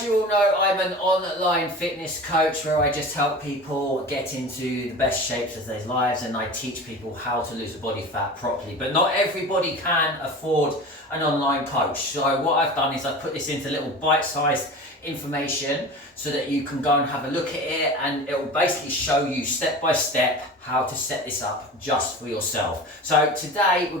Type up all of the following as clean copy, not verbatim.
as you all know, I'm an online fitness coach where I just help people get into the best shapes of their lives, and I teach people how to lose the body fat properly. But not everybody can afford an online coach. So what I've done is I've put this into little bite-sized information so that you can go and have a look at it, and it will basically show you step by step how to set this up just for yourself. So today we're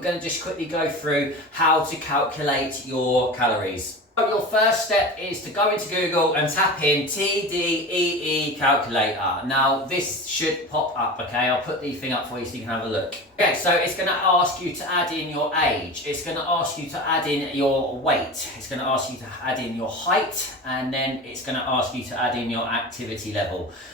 going to just quickly go through how to calculate your calories. So your first step is to go into Google and tap in TDEE calculator. Now this should pop up, okay? I'll put the thing up for you so you can have a look. Okay, so it's going to ask you to add in your age. It's going to ask you to add in your weight. It's going to ask you to add in your height, and then it's going to ask you to add in your activity level.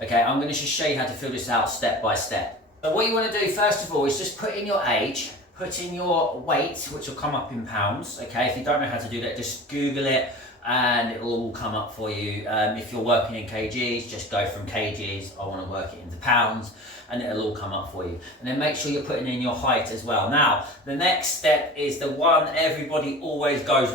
Okay, I'm going to just show you how to fill this out step by step. So what you want to do first of all is just put in your age. Put in your weight, which will come up in pounds, okay? If you don't know how to do that, just Google it and it will all come up for you. If you're working in kgs, just go from kgs, I want to work it into pounds, and it'll all come up for you. And then make sure you're putting in your height as well. Now, the next step is the one everybody always goes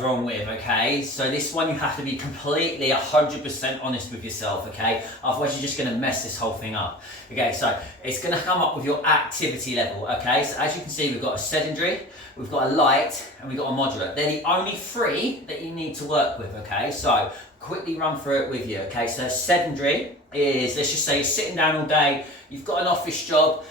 wrong with, okay? So this one you have to be completely 100% honest with yourself, okay? Otherwise you're just going to mess this whole thing up. Okay, so it's going to come up with your activity level, okay? So as you can see, we've got a sedentary, we've got a light, and we've got a moderate. They're the only three that you need to work with, okay? So quickly run through it with you, okay? So sedentary is, let's just say you're sitting down all day, you've got an office job,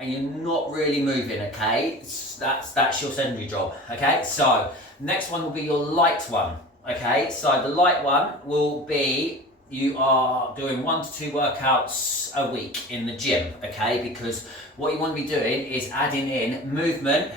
and you're not really moving, okay? That's your sedentary job, okay? So next one will be your light one, okay? So the light one will be you are doing 1 to 2 workouts a week in the gym, okay? Because what you want to be doing is adding in movement.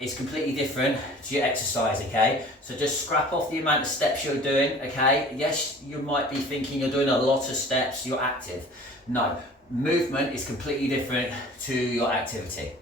Is completely different to your exercise, okay? So just scrap off the amount of steps you're doing, okay? Yes, you might be thinking you're doing a lot of steps, you're active. No, movement is completely different to your activity.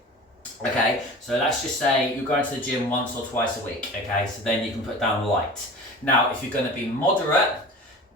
Okay, so let's just say you're going to the gym 1 or 2 a week, okay? So then you can put down light. Now, if you're going to be moderate,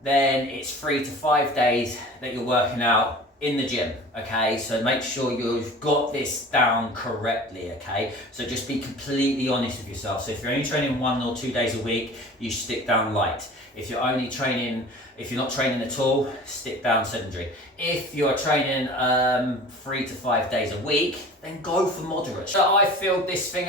then it's 3 to 5 days that you're working out in the gym, okay? So make sure you've got this down correctly, okay? So just be completely honest with yourself. So if you're only training 1 or 2 days a week, you stick down light. If you're not training at all, stick down sedentary. If you're training 3 to 5 days a week, then go for moderate. So I filled this thing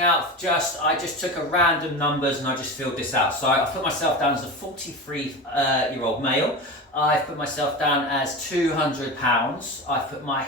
out, I just took a random numbers and I just filled this out. So I put myself down as a 43-year-old male. I've put myself down as 200 pounds. I've put my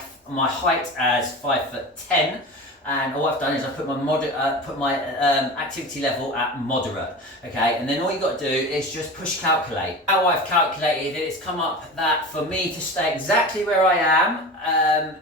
height as 5'10", and all I've done is I put my activity level at moderate. Okay, and then all you got to do is just push calculate. How I've calculated it, it's come up that for me to stay exactly where I am,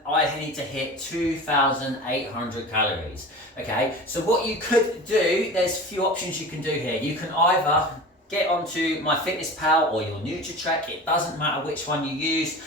I need to hit 2,800 calories. Okay, so what you could do, there's a few options you can do here. You can either get onto MyFitnessPal or your NutriTrack, it doesn't matter which one you use,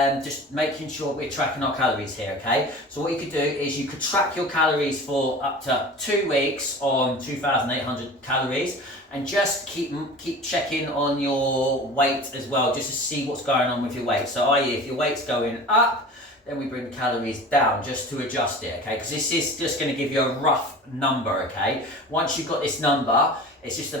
just making sure we're tracking our calories here, okay? So what you could do is you could track your calories for up to 2 weeks on 2,800 calories, and just keep checking on your weight as well, just to see what's going on with your weight. So i.e. if your weight's going up, then we bring the calories down just to adjust it, okay? Because this is just going to give you a rough number, okay? Once you've got this number, it's just a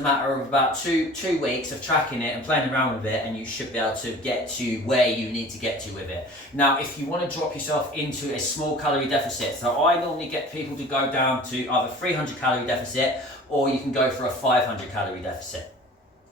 matter of about two weeks of tracking it and playing around with it, and you should be able to get to where you need to get to with it. Now, if you want to drop yourself into a small calorie deficit, so I normally get people to go down to either 300 calorie deficit, or you can go for a 500 calorie deficit.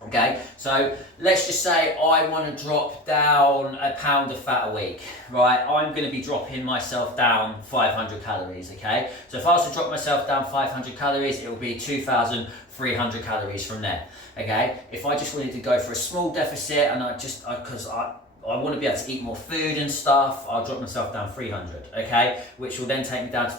Okay, so let's just say I want to drop down a pound of fat a week, right? I'm going to be dropping myself down 500 calories, okay? So if I was to drop myself down 500 calories, it will be 2,300 calories from there, okay? If I just wanted to go for a small deficit, and because I want to be able to eat more food and stuff, I'll drop myself down 300, okay? Which will then take me down to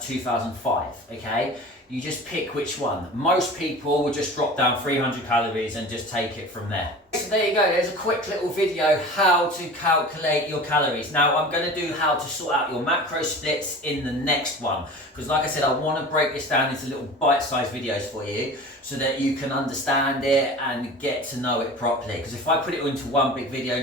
2,005, okay? You just pick which one. Most people will just drop down 300 calories and just take it from there. So there you go, there's a quick little video how to calculate your calories. Now I'm going to do how to sort out your macro splits in the next one, because like I said, I want to break this down into little bite-sized videos for you so that you can understand it and get to know it properly. Because if I put it into one big video,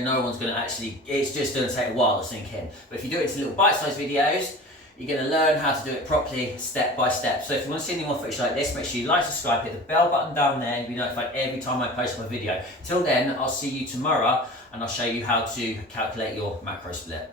no one's going to it's just going to take a while to sink in. But if you do it into little bite-sized videos, You're going to learn how to do it properly, step by step. So if you want to see any more footage like this, make sure you like, subscribe, hit the bell button down there, and you'll be notified every time I post my video. Till then, I'll see you tomorrow, and I'll show you how to calculate your macro split.